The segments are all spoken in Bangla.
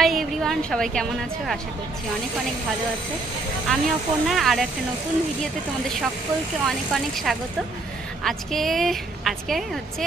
হাই এভরিওয়ান, সবাই কেমন আছো? আশা করছি অনেক অনেক ভালো আছে। আমি অপর্ণা, আর একটা নতুন ভিডিওতে তোমাদের সকলকে অনেক অনেক স্বাগত। আজকে আজকে হচ্ছে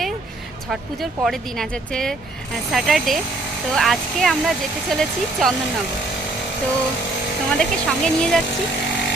ছট পুজোর পরের দিন, আজ হচ্ছে স্যাটারডে। তো আজকে আমরা যেতে চলেছি চন্দননগর। তো তোমাদেরকে সঙ্গে নিয়ে যাচ্ছি।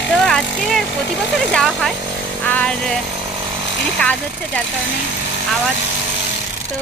তো আজকে প্রতি বছরে যাওয়া হয়, আর এখানে কাজ হচ্ছে যার কারণে আওয়াজ। তো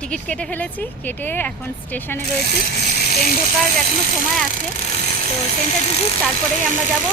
টিকিট কেটে ফেলেছি, কেটে এখন স্টেশনে রয়েছি। ট্রেন ঢোকার এখনও সময় আছে, তো ট্রেনটা ঢুকুক, তারপরেই আমরা যাব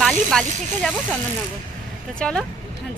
বালি থেকে যাব চন্দননগর। তো চলো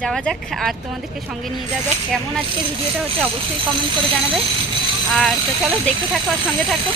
যাওয়া যাক, আর তোমাদেরকে সঙ্গে নিয়ে যাওয়া যাক। কেমন আজকে ভিডিওটা হচ্ছে অবশ্যই কমেন্ট করে জানাবে। আর তো চলো দেখতে থাকো আর সঙ্গে থাকো।